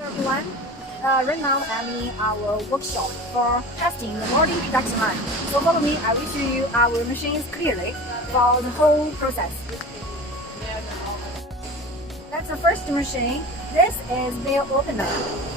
Everyone, right now I'm in our workshop for testing the molding production line. So follow me, I will show you our machines clearly for the whole process. That's the first machine. This is the opener.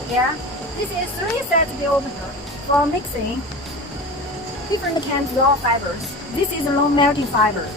Yeah, this is 3 sets the opener for mixing different kinds of fibers. This is a long melting fiber.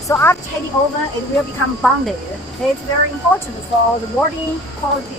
So after heating over, it will become bonded. It's very important for the wadding quality.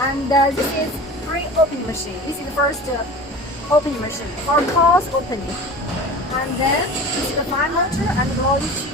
And this is pre-opening machine. This is the first opening machine for coarse opening. And then this is the fine motor and go into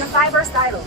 the fiber silo.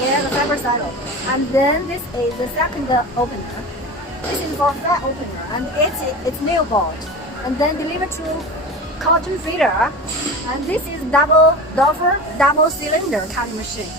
Yeah, the fiber silo. And then this is the second opener. This is for flat opener and it's nail board. And then delivered to cotton feeder. And this is double doffer, double cylinder cutting machine.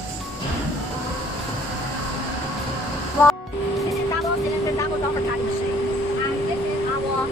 This is double cylinder, double doffer cutting machine. And this is our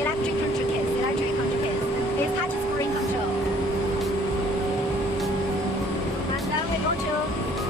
electric control case. It's touch screen control. And then we go to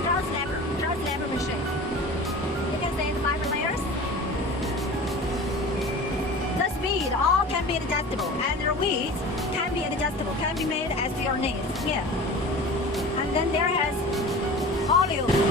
cross lever machine. You can see the fiber layers. The speed all can be adjustable, and the width can be adjustable, can be made as your needs. Yeah. And then there has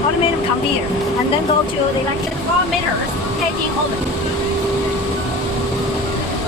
aluminum conveyor, and then go to the electric 4 meters heating oven.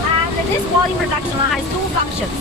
And this wadding production line has 2 functions.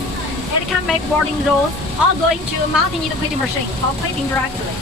It can make wadding rolls or going to multi-needle quilting machine or quilting directly.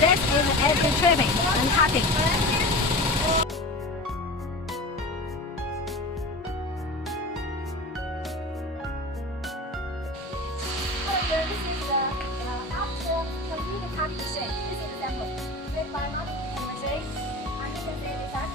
This is edge trimming and cutting. This is the after complete cutting machine. This is the sample made by multi-needle machine, and you can see the touch.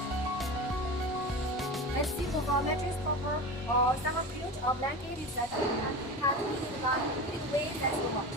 It's suitable for mattress cover or summer quilt or blanket, etc. And cut in by little ways as you want.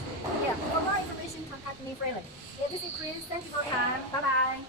Yeah, for more information, contact me freely. If this is Chris, thank you for your time. Bye bye.